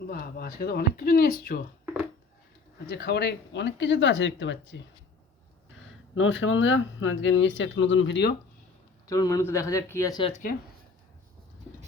বাবা, আজকে তো অনেক কিছু নিয়ে এসছো। আজকে খাবারে অনেক কিছু তো আছে দেখতে পাচ্ছি। নমস্কার বন্ধুরা, আজকে নিয়ে এসেছি একটা নতুন ভিডিও। চলুন মেনুতে দেখা যাক কী আছে আজকে।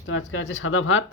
তো আজকে আছে সাদা ভাত,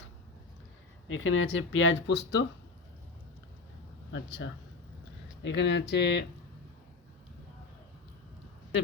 এখানে আছে পেঁয়াজ পোস্ত, আচ্ছা, এখানে আছে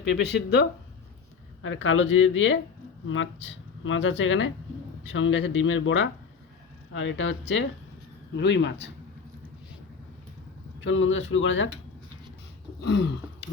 পেঁপে সিদ্ধ আর কালো জিরে দিয়ে মাছ মাছ আছে এখানে, সঙ্গে আছে ডিমের বড়া, আর এটা হচ্ছে রুই মাছ। চলুন বন্ধুরা শুরু করা যাক।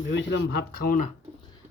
ভেবেছিলাম ভাত খাও না,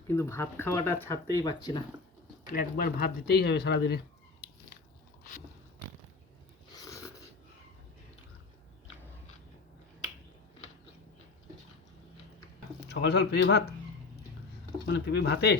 কিন্তু ভাত খাওয়াটা ছাড়তেই পারছি না। একবার ভাত দিতেই হবে সারাদিনে। সকাল সকাল পেঁপে ভাত, মানে পেঁপে ভাতে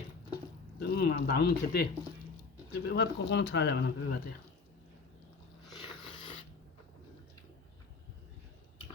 দারুণ খেতে। পেঁপে ভাত কখনো ছাড়া যাবে না, পেঁপে ভাতে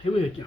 হেবি হয়েছে।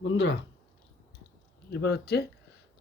বন্ধুরা, এবার হচ্ছে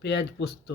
পেঁয়াজ পোস্ত।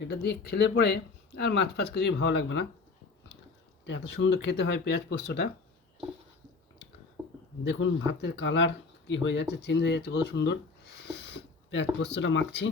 এটা দিয়ে খেলে পরে আর মাছ ফাছ কিছুই ভালো লাগবে না। এত সুন্দর খেতে হয় পেঁয়াজ পোস্তটা। দেখুন ভাতের কালার কি হয়ে যাচ্ছে, চেঞ্জ হয়ে যাচ্ছে, কত সুন্দর পেঁয়াজ পোস্তটা মাখছি।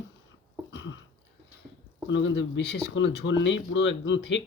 কিন্তু বিশেষ কোনো ঝোল নেই, পুরো একদম ঠিক।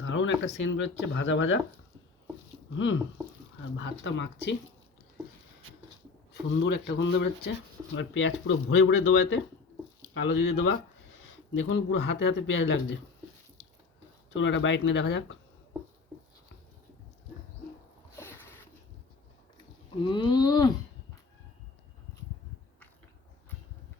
দারুণ একটা সেন্ট বেরোচ্ছে, ভাজা ভাজা। আর ভাতটা মাখছি, সুন্দর একটা গন্ধ বেরোচ্ছে। আর পেঁয়াজ পুরো ভরে ভরে দেবো এতে, কালো জিরে দেবা। দেখুন পুরো হাতে হাতে পেঁয়াজ লাগছে। চলুন একটা বাইট নিয়ে দেখা যাক।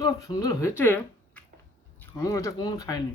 এত সুন্দর হয়েছে, আমি এটা কোন খাইনি।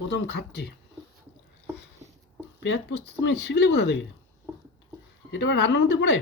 প্রথম খাচ্ছি পেঁয়াজ পোস্ত। তুমি শিখলে কোথা থেকে? এটা আবার রান্নার মধ্যে পড়ে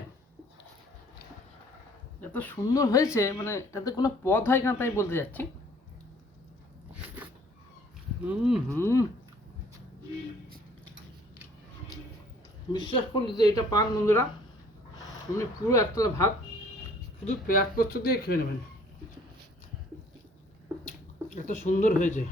এত সুন্দর হয়েছে, মানে তাতে কোনো পদ হয় না, তাই বলতে যাচ্ছি। বিশ্বাস করুন যে এটা পান বন্ধুরা, আপনি পুরো একতলা ভাত শুধু পেঁয়াজ পোস্ত দিয়ে খেয়ে নেবেন। এত সুন্দর হয়েছে।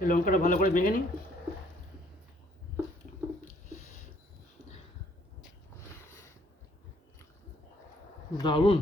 এই লঙ্কাটা ভালো করে ভেঙে নিই। দারুণ।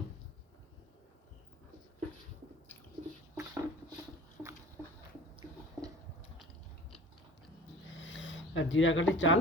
আর জিরা কাঠি চাল,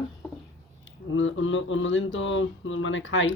অন্যদিন তো মানে খাই,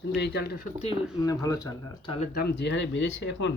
কিন্তু এই চালটা সত্যি মানে ভালো চাল। আর চালের দাম যে হারে বেড়েছে এখন,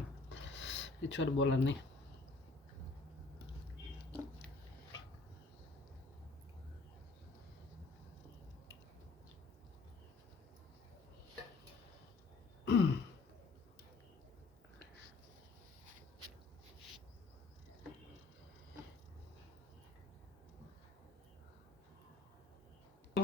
কিছু আর বলার নেই।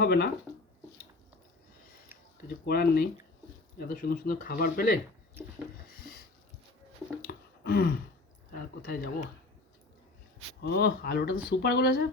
হবে না, কিছু করার নেই। এত সুন্দর সুন্দর খাবার পেলে আর কোথায় যাব। ও, আলুটা তো সুপার করেছে।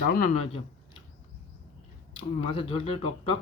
দারুণ রান্না হয়েছে। মাছের ঝোলটা টক টক,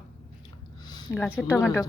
গাছের টমেটো।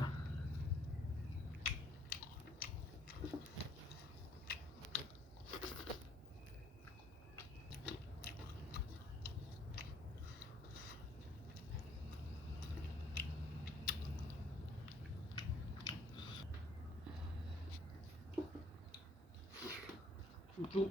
একটু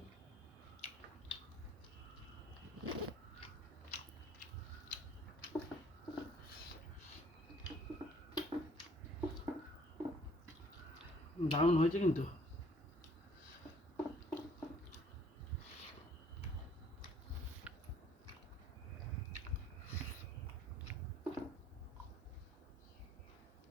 দারুণ হয়েছে কিন্তু।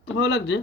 ভালো লাগছে।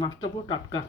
মাছটা পুরো টাটকা।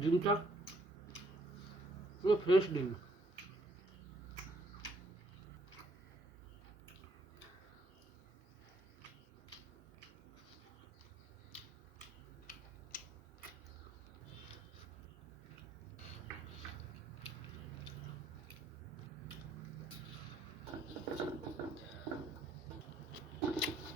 ডিমটা পুরো ফ্রেশ ডিম।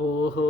ওহো,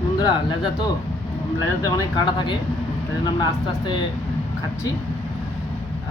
বন্ধুরা লেজাতে অনেক কাটা থাকে, তাই জন্য আমরা আস্তে আস্তে খাচ্ছি।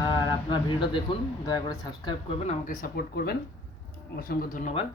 আর আপনারা ভিডিওটা দেখুন, দয়া করে সাবস্ক্রাইব করবেন, আমাকে সাপোর্ট করবেন। অসংখ্য ধন্যবাদ,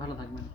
ভালো থাকবেন।